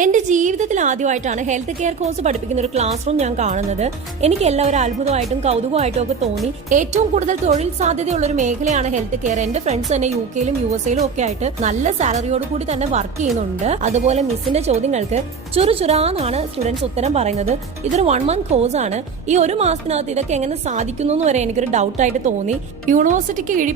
എന്റെ ജീവിതത്തിൽ ആദ്യമായിട്ടാണ് ഹെൽത്ത് കെയർ കോഴ്സ് പഠിപ്പിക്കുന്ന ഒരു ക്ലാസ് റൂം ഞാൻ കാണുന്നത്. എനിക്ക് എല്ലാവരും അത്ഭുതമായിട്ടും കൗതുകമായിട്ടും ഒക്കെ തോന്നി. ഏറ്റവും കൂടുതൽ തൊഴിൽ സാധ്യതയുള്ള ഒരു മേഖലയാണ് ഹെൽത്ത് കെയർ. എന്റെ ഫ്രണ്ട്സ് തന്നെ UK-ലും USA-ലും ഒക്കെ ആയിട്ട് നല്ല സാലറിയോട് കൂടി തന്നെ വർക്ക് ചെയ്യുന്നുണ്ട്. അതുപോലെ മിസ്സിന്റെ ചോദ്യങ്ങൾക്ക് ചുറുചുറാന്നാണ് സ്റ്റുഡൻസ് ഉത്തരം പറയുന്നത്. ഇതൊരു 1 month കോഴ്സ് ആണ്. ഈ ഒരു മാസത്തിനകത്ത് ഇതൊക്കെ എങ്ങനെ സാധിക്കുന്നു എന്ന് വരെ എനിക്കൊരു ഡൗട്ട് ആയിട്ട് തോന്നി. യൂണിവേഴ്സിറ്റിക്ക് കീഴിൽ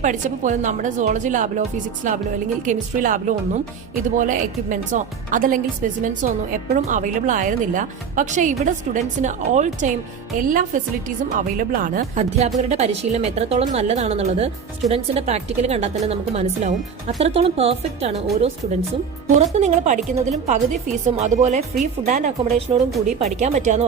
പഠിച്ചപ്പോൾ പോലും നമ്മുടെ സുവോളജി ലാബിലോ ഫിസിക്സ് ലാബിലോ അല്ലെങ്കിൽ കെമിസ്ട്രി ലാബിലോ ഒന്നും ഇതുപോലെ എക്യുപ്മെന്റ്സോ അതല്ലെങ്കിൽ സ്പെസിമെന്റ്സോ ഒന്നും എപ്പോഴും അവൈലബിൾ ആയിരുന്നില്ല. പക്ഷേ ഇവിടെ സ്റ്റുഡൻസിന് ഓൾ ടൈം എല്ലാ ഫെസിലിറ്റീസും അവൈലബിൾ ആണ്. അധ്യാപകരുടെ പരിശീലനം എത്രത്തോളം നല്ലതാണെന്നുള്ളത് സ്റ്റുഡൻസിന്റെ പ്രാക്ടിക്കൽ കണ്ടാൽ തന്നെ നമുക്ക് മനസ്സിലാവും. അത്രത്തോളം പെർഫെക്റ്റ് ആണ് ഓരോ സ്റ്റുഡൻസും. പുറത്ത് നിങ്ങൾ പഠിക്കുന്നതിലും പകുതി ഫീസും അതുപോലെ ഫ്രീ ഫുഡ് ആൻഡ് അക്കോമഡേഷനോടും കൂടി പഠിക്കാൻ പറ്റുകയെന്ന്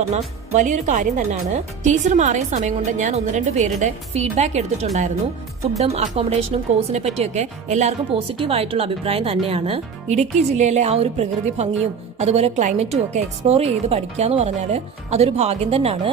പറഞ്ഞാൽ വലിയൊരു കാര്യം തന്നെയാണ്. ടീച്ചർ മാറിയ സമയം കൊണ്ട് ഞാൻ 1-2 പേരുടെ ഫീഡ്ബാക്ക് എടുത്തിട്ടുണ്ടായിരുന്നു. ഫുഡും അക്കോമഡേഷനും കോഴ്സിനെ പറ്റിയൊക്കെ എല്ലാവർക്കും പോസിറ്റീവ് ആയിട്ടുള്ള അഭിപ്രായം തന്നെയാണ്. ഇടുക്കി ജില്ലയിലെ ആ ഒരു പ്രകൃതി ഭംഗിയും അതുപോലെ ക്ലൈമറ്റും ഒക്കെ എക്സ്പ്ലോർ ചെയ്ത് പഠിക്കാന്ന് പറഞ്ഞാൽ അതൊരു ഭാഗ്യം തന്നെയാണ്.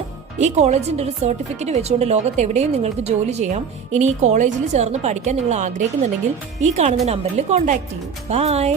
ഈ കോളേജിന്റെ ഒരു സർട്ടിഫിക്കറ്റ് വെച്ചുകൊണ്ട് ലോകത്ത് എവിടെയും നിങ്ങൾക്ക് ജോലി ചെയ്യാം. ഇനി ഈ കോളേജിൽ ചേർന്ന് പഠിക്കാൻ നിങ്ങൾ ആഗ്രഹിക്കുന്നുണ്ടെങ്കിൽ ഈ കാണുന്ന നമ്പറിൽ കോൺടാക്ട് ചെയ്യൂ. ബൈ.